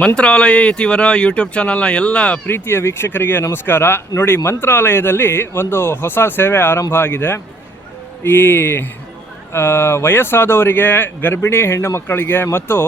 ಮಂತ್ರಾಲಯ ಇತಿವರ YouTube ಚಾನಲ್ನ ಎಲ್ಲ ಪ್ರೀತಿಯ ವೀಕ್ಷಕರಿಗೆ ನಮಸ್ಕಾರ. ನೋಡಿ, ಮಂತ್ರಾಲಯದಲ್ಲಿ ಒಂದು ಹೊಸ ಸೇವೆ ಆರಂಭ ಆಗಿದೆ. ಈ ವಯಸ್ಸಾದವರಿಗೆ, ಗರ್ಭಿಣಿ ಹೆಣ್ಣು ಮಕ್ಕಳಿಗೆ ಮತ್ತು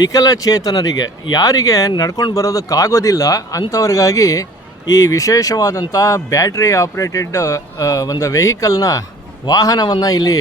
ವಿಕಲಚೇತನರಿಗೆ, ಯಾರಿಗೆ ನಡ್ಕೊಂಡು ಬರೋದಕ್ಕಾಗೋದಿಲ್ಲ ಅಂಥವ್ರಿಗಾಗಿ ಈ ವಿಶೇಷವಾದಂಥ ಬ್ಯಾಟ್ರಿ ಆಪ್ರೇಟೆಡ್ ಒಂದು ವೆಹಿಕಲ್ನ ವಾಹನವನ್ನು ಇಲ್ಲಿ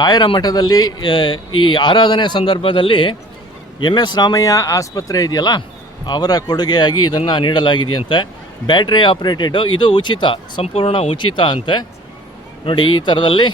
ರಾಯರ ಮಠದಲ್ಲಿ ಈ ಆರಾಧನೆ ಸಂದರ್ಭದಲ್ಲಿ MS ರಾಮಯ್ಯ ಆಸ್ಪತ್ರೆ ಇದೆಯಲ್ಲ, ಅವರ ಕೊಡುಗೆಯಾಗಿ ಇದನ್ನು ನೀಡಲಾಗಿದೆಯಂತೆ. ಬ್ಯಾಟ್ರಿ ಆಪ್ರೇಟೆಡು, ಇದು ಉಚಿತ, ಸಂಪೂರ್ಣ ಉಚಿತ ಅಂತೆ. ನೋಡಿ, ಈ ಥರದಲ್ಲಿ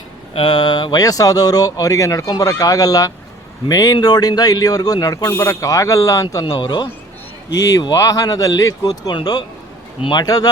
ವಯಸ್ಸಾದವರು, ಅವರಿಗೆ ನಡ್ಕೊಂಬರೋಕ್ಕಾಗಲ್ಲ, ಮೇಯ್ನ್ ರೋಡಿಂದ ಇಲ್ಲಿವರೆಗೂ ನಡ್ಕೊಂಡು ಬರೋಕ್ಕಾಗಲ್ಲ ಅಂತನ್ನೋರು ಈ ವಾಹನದಲ್ಲಿ ಕೂತ್ಕೊಂಡು ಮಠದ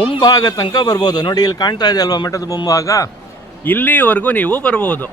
ಮುಂಭಾಗ ತನಕ ಬರ್ಬೋದು. ನೋಡಿ, ಇಲ್ಲಿ ಕಾಣ್ತಾ ಇದೆ ಅಲ್ವಾ ಮಠದ ಮುಂಭಾಗ, ಇಲ್ಲಿವರೆಗೂ ನೀವು ಬರ್ಬೋದು.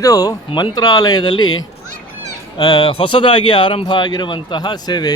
ಇದು ಮಂತ್ರಾಲಯದಲ್ಲಿ ಹೊಸದಾಗಿ ಆರಂಭ ಆಗಿರುವಂತಹ ಸೇವೆ.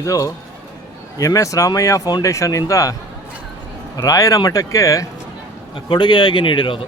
ಇದು MS ರಾಮಯ್ಯ ಫೌಂಡೇಶನ್ನಿಂದ ರಾಯರ ಮಠಕ್ಕೆ ಕೊಡುಗೆಯಾಗಿ ನೀಡಿರೋದು.